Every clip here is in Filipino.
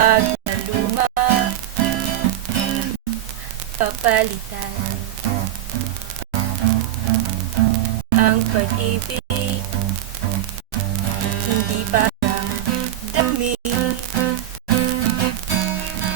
Pag naluma, papalitan. Ang pag-ibig hindi parang dami.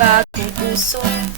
Bagong usong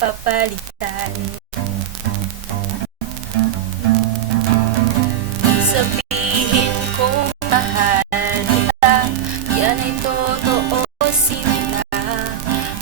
papalitan. Sabihin kong mahal kita, yan ay totoo sila.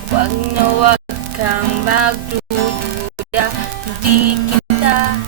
Huwag na huwag kang magdududa, hindi kita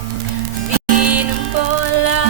binumbola.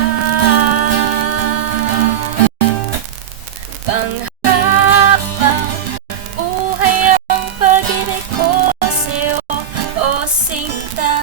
Panghabang buhay ang pag-ibig ko sa'yo, o sinta.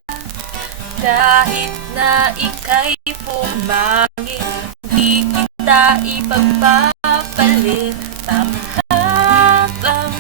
Kahit na ika'y pumangit, di kita ipagpapalit. Panghabang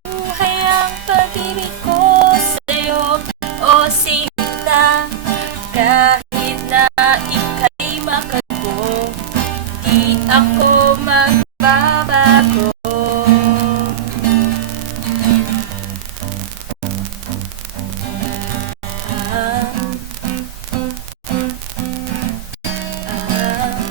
buhay ang pag-ibig ko sa'yo, o sinta. Kahit na ika'y makago, di ako magbabago.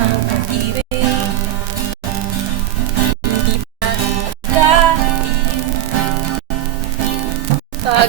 Ang pag-ibig hindi pa nagkain. Pag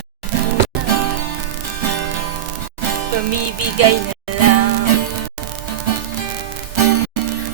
pamibigay na lang.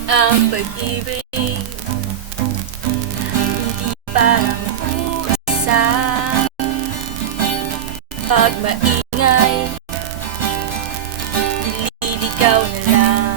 Ang pag-ibig hindi parang pusa. Pag maingay, nililigaw na lang.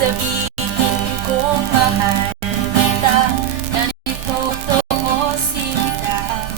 Sabihin kong mahal kita, yan ay totoo sinta.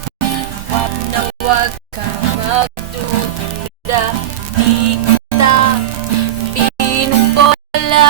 Huwag na huwag kang magdududa, di kita binumbola.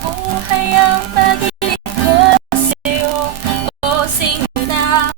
Buhay ang pag-ibig ko sa'yo, o sinta.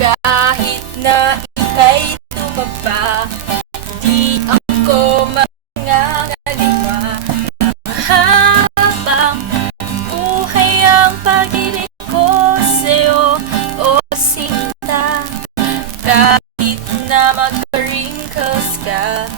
Kahit na ika'y tumaba, di ako mangangaliwa. Habang buhay ang pag-ibig ko sa'yo, o sinta. Kahit na magka-wrinkles ka,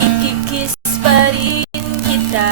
ikikiss pa rin kita.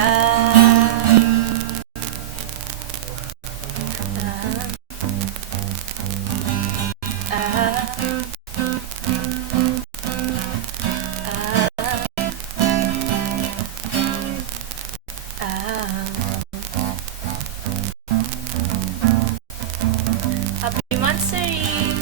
Happy Mansari!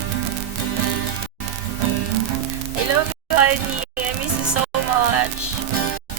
I love you, honey. I miss you so much.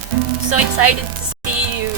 I'm so excited to see you.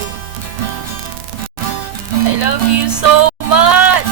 I love you so much.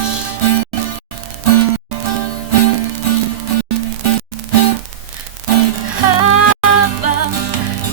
Habang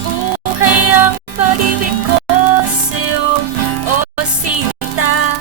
buhay ang pag-ibig ko sa'yo, o sinta.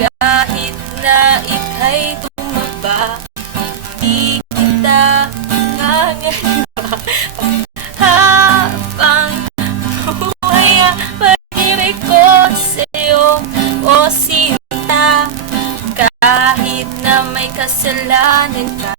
Kahit na ika'y tumaba, di kita ngangaliwa. Habang buhay ang pag-ibig ko sa'yo, o sinta. Kahit na may kasalanan ka,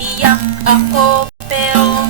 iyak ako pero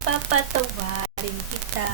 papatawarin kita.